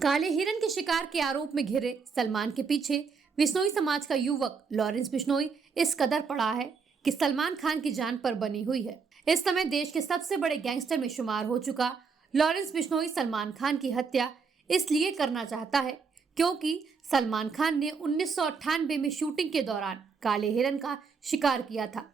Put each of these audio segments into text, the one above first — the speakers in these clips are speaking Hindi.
काले हिरन के शिकार के आरोप में घिरे सलमान के पीछे बिश्नोई समाज का युवक लॉरेंस बिश्नोई इस कदर पड़ा है कि सलमान खान की जान पर बनी हुई है। इस समय देश के सबसे बड़े गैंगस्टर में शुमार हो चुका लॉरेंस बिश्नोई सलमान खान की हत्या इसलिए करना चाहता है क्योंकि सलमान खान ने 1998 में शूटिंग के दौरान काले हिरन का शिकार किया था।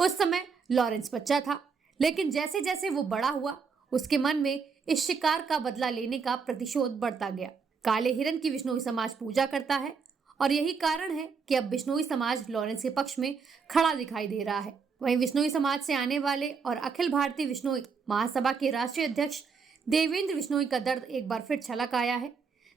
उस समय लॉरेंस बच्चा था, लेकिन जैसे जैसे वो बड़ा हुआ उसके मन में इस शिकार का बदला लेने का प्रतिशोध बढ़ता गया। काले हिरन की बिश्नोई समाज पूजा करता है और यही कारण है कि अब बिश्नोई समाज लॉरेंस के पक्ष में खड़ा दिखाई दे रहा है। वहीं बिश्नोई समाज से आने वाले और अखिल भारतीय बिश्नोई महासभा के राष्ट्रीय अध्यक्ष देवेंद्र बिश्नोई का दर्द एक बार फिर छलक आया है,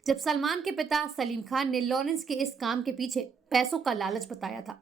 जब सलमान के पिता सलीम खान ने लॉरेंस के इस काम के पीछे पैसों का लालच बताया था।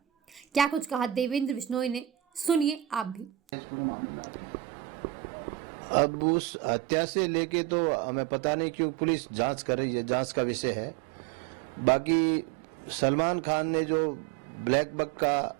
क्या कुछ कहा देवेंद्र बिश्नोई ने, सुनिए आप भी। अब उस हत्या से लेके तो हमें पता नहीं क्यों पुलिस जांच कर रही है, जांच का विषय है। बाकी सलमान खान ने जो ब्लैक बक का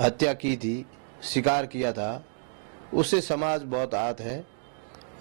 हत्या की थी, शिकार किया था, उससे समाज बहुत आहत है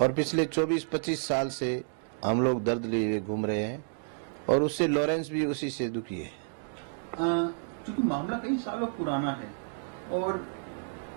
और पिछले 24-25 साल से हम लोग दर्द लिए घूम रहे हैं और उससे लॉरेंस भी उसी से दुखी है। क्योंकि मामला कई सालों पुराना है और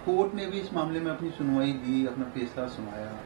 कोर्ट ने भी इस मामले में अपनी सुनवाई दी, अपना फैसला सुनाया,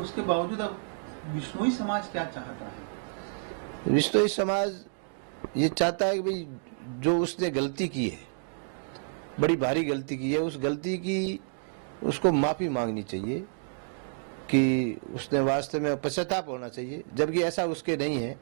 उसके बावजूद अब बिश्नोई समाज क्या चाहता है? बिश्नोई समाज ये चाहता है कि भाई जो उसने गलती की है, बड़ी भारी गलती की है, उस गलती की उसको माफी मांगनी चाहिए कि उसने वास्तव में पश्चाताप होना चाहिए, जबकि ऐसा उसके नहीं है।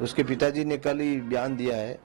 उसके पिताजी ने कल ही बयान दिया है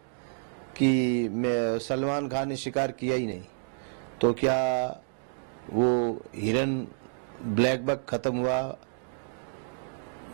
कि मैं सलमान खान ने शिकार किया ही नहीं। तो क्या वो हिरन ब्लैक बक खत्म हुआ,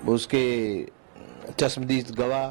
उसके चश्मदीद गवाह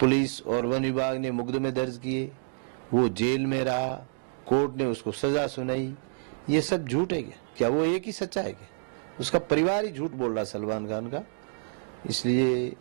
पुलिस और वन विभाग ने मुकदमे दर्ज किए, वो जेल में रहा, कोर्ट ने उसको सजा सुनाई, ये सब झूठ है क्या? क्या वो एक ही सच्चा है क्या? उसका परिवार ही झूठ बोल रहा सलमान खान का। इसलिए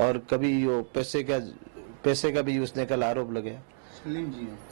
और कभी वो पैसे का भी उसने कल आरोप लगाया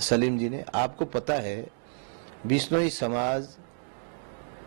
सलीम जी ने। आपको पता है बिश्नोई समाज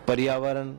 पर्यावरण,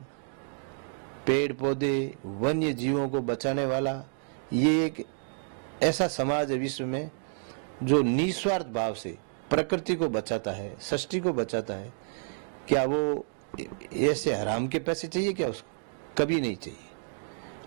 पेड़ पौधे, वन्य जीवों को बचाने वाला ये एक ऐसा समाज है विश्व में जो निस्वार्थ भाव से प्रकृति को बचाता है, सृष्टि को बचाता है। क्या वो ऐसे हराम के पैसे चाहिए क्या? उसको कभी नहीं चाहिए।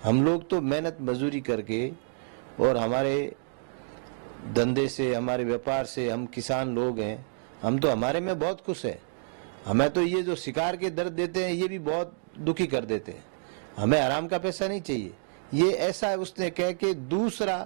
हम लोग तो मेहनत मजदूरी करके और हमारे धंधे से, हमारे व्यापार से, हम किसान लोग हैं, हम तो हमारे में बहुत खुश हैं। हमें तो ये जो शिकार के दर्द देते हैं ये भी बहुत दुखी कर देते हैं। हमें हराम का पैसा नहीं चाहिए। ये ऐसा उसने कह के दूसरा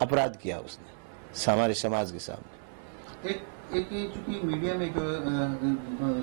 अपराध किया उसने हमारे समाज के सामने। एक चूंकि मीडिया में जो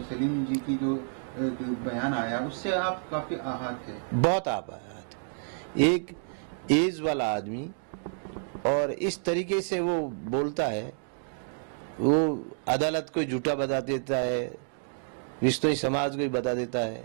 सलीम जी की जो बयान आया उससे आप काफी आहत थे। बहुत आहत। एक एज वाला आदमी और इस तरीके से वो बोलता है, वो अदालत को झूठा बता देता है, बिश्नोई समाज को ही बता देता है।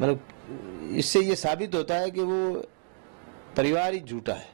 मतलब इससे ये साबित होता है कि वो परिवार ही झूठा है।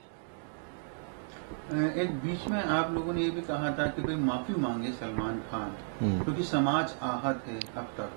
एक बीच में आप लोगों ने ये भी कहा था कि भाई माफी मांगे सलमान खान, क्योंकि समाज आहत है अब तक।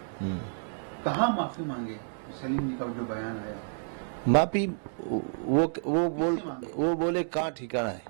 कहाँ माफी मांगे? सलीम जी का जो बयान आया, माफी वो बोले कहाँ ठिकाना है?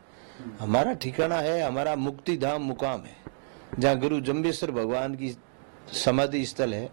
हमारा ठिकाना है, हमारा मुक्ति धाम मुकाम है, जहाँ गुरु जम्बेश्वर भगवान की समाधि स्थल है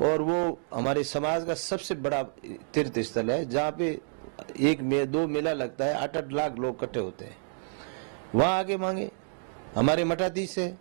और वो हमारे समाज का सबसे बड़ा तीर्थ स्थल है, जहाँ पे दो मेला लगता है, 8-8 लाख लोग इकट्ठे होते हैं। वहाँ आके मांगे। हमारे मठाधीश है,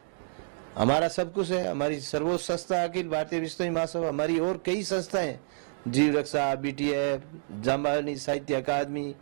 हमारा सब कुछ है, हमारी सर्वोच्च संस्था अखिल भारतीय बिश्नोई महासभा, हमारी और कई संस्थाएं, जीव रक्षा, BTF, जाम्बानी साहित्य अकादमी।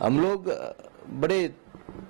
हम लोग बड़े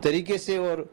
तरीके से और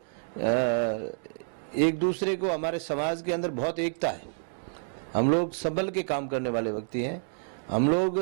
एक दूसरे को, हमारे समाज के अंदर बहुत एकता है। हम लोग संभल के काम करने वाले व्यक्ति हैं। हम लोग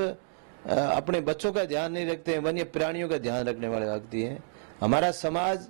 अपने बच्चों का ध्यान नहीं रखते हैं, वन्य प्राणियों का ध्यान रखने वाले व्यक्ति हैं। हमारा समाज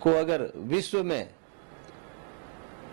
को अगर विश्व में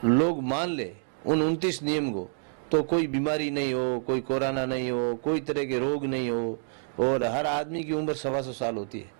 लोग मान ले उन 29 नियम को, तो कोई बीमारी नहीं हो, कोई कोरोना नहीं हो, कोई तरह के रोग नहीं हो और हर आदमी की उम्र 125 साल होती है।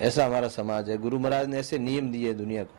ऐसा हमारा समाज है। गुरु महाराज ने ऐसे नियम दिए दुनिया को।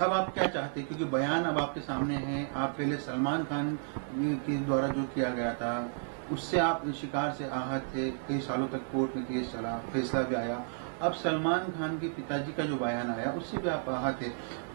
अब आप क्या चाहते हैं? क्योंकि बयान अब आपके सामने है। आप पहले सलमान खान के द्वारा जो किया गया था उससे आप शिकार से आहत थे, कई सालों तक कोर्ट में केस चला, फैसला भी आया। अब सलमान खान के पिताजी का जो बयान आया उससे भी आप आहत थे।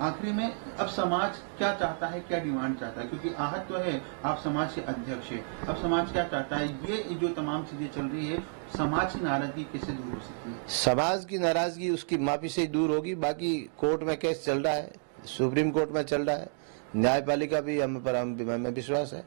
आखिरी में अब समाज क्या चाहता है, क्या डिमांड चाहता है? क्योंकि आहत तो है, आप समाज के अध्यक्ष है। अब समाज क्या चाहता है? ये जो तमाम चीजें चल रही है, समाज की नाराजगी कैसे दूर हो सकती है? समाज की नाराजगी उसकी माफी से ही दूर होगी। बाकी कोर्ट में केस चल रहा है, सुप्रीम कोर्ट में चल रहा है, न्यायपालिका भी हमें विश्वास है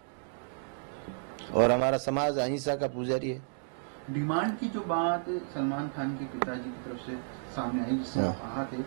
और हमारा समाज अहिंसा का पुजारी है। डिमांड की जो बात सलमान खान के पिताजी की तरफ से सामने आई, जिससे आप आहत है,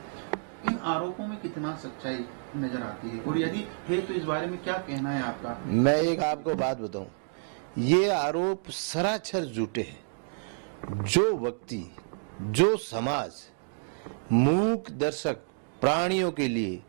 इन आरोपों में कितना सच्चाई नजर आती है, और यदि है तो इस बारे में क्या कहना है आपका? मैं एक आपको बात बताऊं, ये आरोप सरासर झूठे हैं। जो व्यक्ति, जो समाज मूक दर्शक प्राणियों के लिए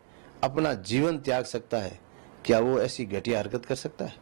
अपना जीवन त्याग सकता है, क्या वो ऐसी घटिया हरकत कर सकता है?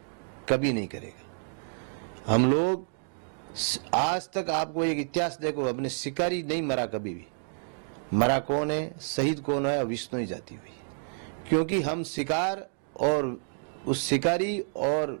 कभी नहीं करेगा। हम लोग आज तक, आपको एक इतिहास देखो, अपने शिकारी नहीं मरा कभी भी। मरा कौन है, शहीद कौन है? विष्णु जाती हुई। क्योंकि हम शिकार और उस शिकारी और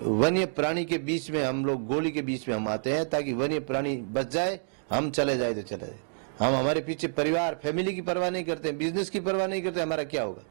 वन्य प्राणी के बीच में, हम लोग गोली के बीच में हम आते हैं, ताकि वन्य प्राणी बच जाए, हम चले जाए तो चले जाए। हम हमारे पीछे परिवार, फैमिली की परवाह नहीं करते, बिजनेस की परवाह नहीं करते, हमारा क्या होगा।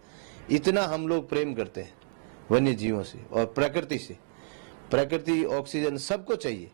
इतना हम लोग प्रेम करते हैं वन्य जीवों से और प्रकृति से। प्रकृति, ऑक्सीजन सबको चाहिए,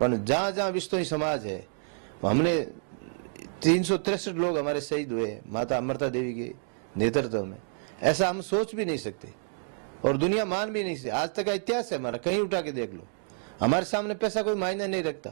पर जहाँ जहाँ विश्नोई समाज है, हमने 363 लोग हमारे शहीद हुए माता अमृता देवी के नेतृत्व में। ऐसा हम सोच भी नहीं सकते और दुनिया मान भी नहीं सकती। आज तक का इतिहास है हमारा, कहीं उठा के देख लो। हमारे सामने पैसा कोई मायने नहीं रखता।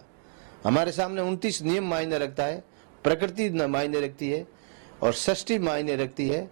हमारे सामने 29 नियम मायने रखता है, प्रकृति मायने रखती है और सृष्टि मायने रखती है,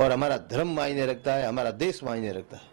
और हमारा धर्म मायने रखता है, हमारा देश मायने रखता है।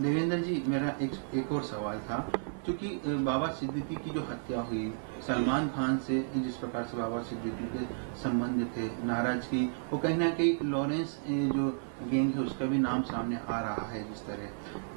देवेंद्र जी, मेरा एक और सवाल था, क्योंकि बाबा सिद्दीकी की जो हत्या हुई, सलमान खान से जिस प्रकार से बाबा सिद्दीकी के संबंध थे, नाराजगी, वो कहीं ना कहीं लॉरेंस जो गैंग है उसका भी नाम सामने आ रहा है। जिस तरह,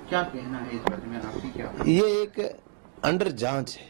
क्या कहना है इस बारे में, आपकी क्या? ये एक अंडर जांच है,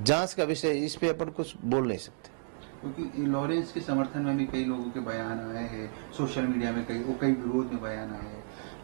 जांच का विषय, इस पे अपन कुछ बोल नहीं सकते। क्योंकि लॉरेंस के समर्थन में भी कई लोगों के बयान आए हैं, सोशल मीडिया में कई विरोध में बयान आए हैं।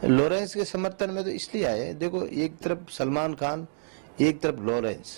लॉरेंस के समर्थन में तो इसलिए आए, देखो, एक तरफ सलमान खान, एक तरफ लॉरेंस।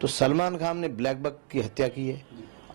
तो सलमान खान ने ब्लैक बक की हत्या की है,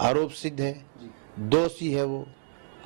आरोप सिद्ध है, दोषी है वो,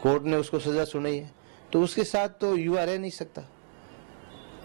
कोर्ट ने उसको सजा सुनाई है, तो उसके साथ तो युवा रह नहीं सकता।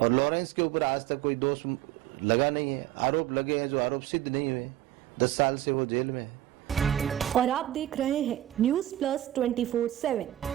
और लॉरेंस के ऊपर आज तक कोई दोष लगा नहीं है, आरोप लगे हैं जो आरोप सिद्ध नहीं हुए। 10 साल से वो जेल में है। और आप देख रहे हैं न्यूज़ प्लस 24/7।